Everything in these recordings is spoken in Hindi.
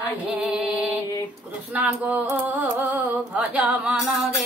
कृष्ण को भज मन दे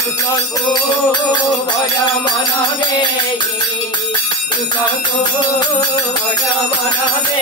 कृष्ण को भज मन दे कृष्ण को भज मन दे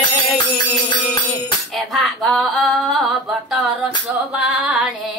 ए भागवतर सोबाणे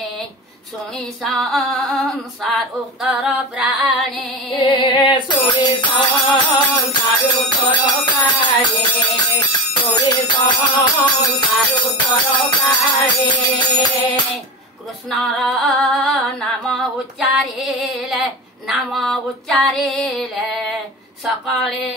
सुनि संसार उत्तर प्राणे सुनि संसार उत्तर प्राणे सुनि संसार उत्तर प्राणे कृष्ण नाम उच्चारिले सकले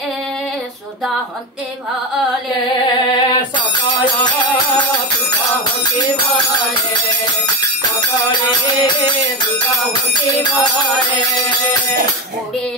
शुद्ध हन्ते भले सकल शुद्ध हन्ते भले सकले शुद्ध हन्ते भले बुढी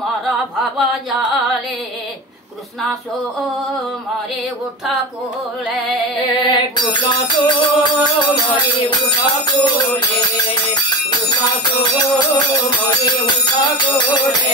मर भव जले कृष्ण सो मरे उठ कोले कृष्ण सो मरे उठ कोले कृष्ण सो मरे उठ कोले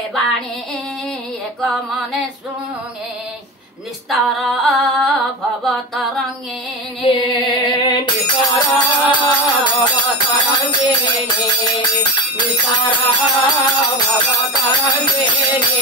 ए बाणी एक मने सुने निस्तार भव तरङ्गिणी निस्तार भव तरङ्गिणी निस्तार भव तरङ्गिणी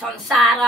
संसार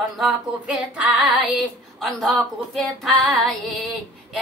अन्धकूपे थाए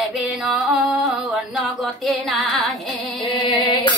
एबेन अन्न गति नाहे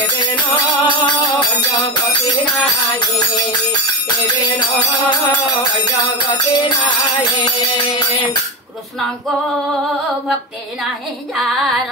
एबेन अन्न गति नाहे एबेन अन्न गति नाहे कृष्ण को भक्ति नाही जार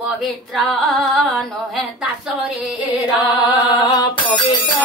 पवित्र नुहे ता शरीर पवित्र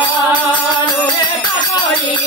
नुहे ता शरीर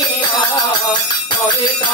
पवित्र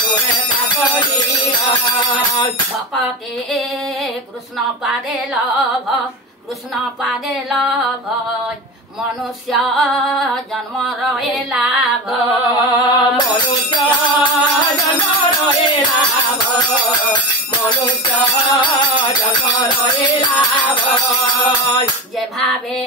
नुहे ता शरीर भक्ति कृष्ण पादे लभ मनुष्य जन्म रहे लाभ मनुष्य जन्म रहे लाभ मनुष्य जन्म रहे लाभ जे भावे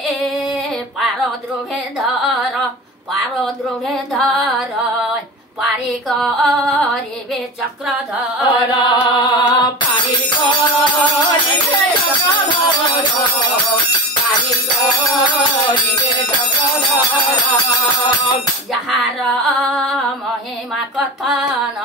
पार द्रोहे धर पारी करिबे चक्रधर पारी करिबे चक्रधर पारी करिबे चक्रधर जहार महिमा कथन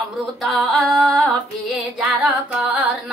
अमृत पिए जार कर्ण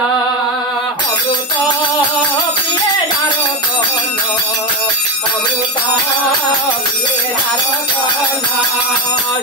अमृत पिए जार कर्ण अमृत पिए जार कर्ण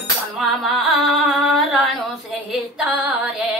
जन्म मरणु से तरे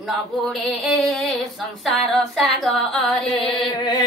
न बुढे संसार सागरे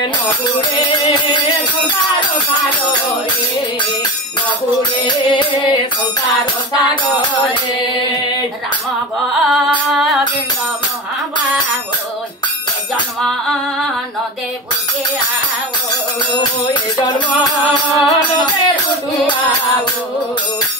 न बुढे संसार सागरे न बुढे संसार सागरे राम गोविंद महाबाहो ए जन्म नदे बुझे आओ ए जन्म नदे बुझे आओ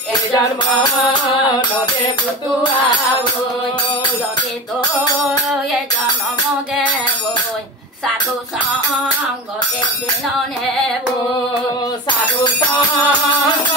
ए जन्म नदे बुझे आओ यदि तो ए जन्म देवो साधु संग दिन नेबो साधु संग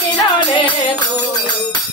दिन नेबो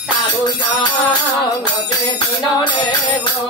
साधु संग दिन नेबो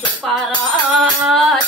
सुपर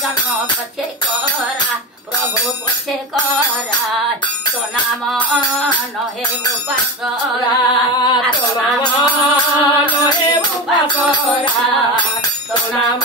जन्म पछि करा प्रभु पछि करा तो नाम नहे उपासरा तो नाम नहे उपासरा तो नाम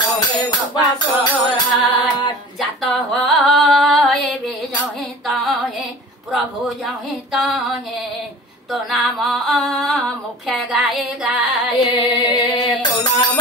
नहे उपासरा जात हो बे जहि तहे प्रभु जहि तहे तो नाम मुखे गाए तो नाम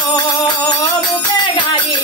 मुखे गाई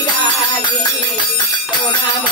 तो नाम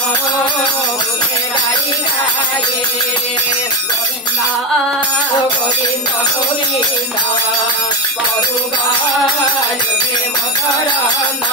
मुखे गाई गोविंद गोविंद गोविंद परुगा जुगे मकरंद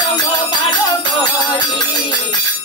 रंग पालो करी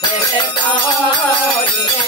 हे करी हे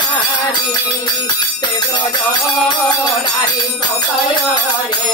नारी से ब्रज नारी कपयरे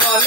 मन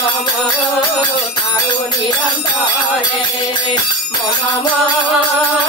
तारु निरंतरे मन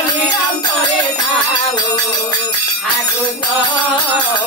निरंतरे थाओ कृष्ण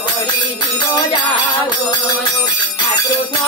बड़ी जीव जाओ कृष्ण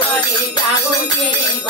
बड़ी जाऊ जीव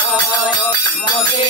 मते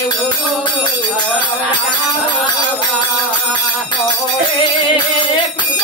हरे कृष्ण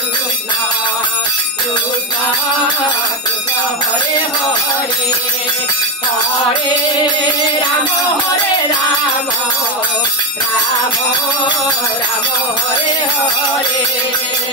कृष्ण कृष्ण कृष्ण हरे हरे हरे राम राम राम राम हरे हरे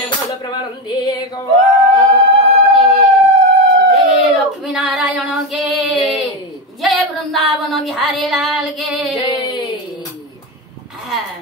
बोल प्रमानंदे जय लक्ष्मी नारायण के जय वृंदावन बिहारी लाल के। हाँ।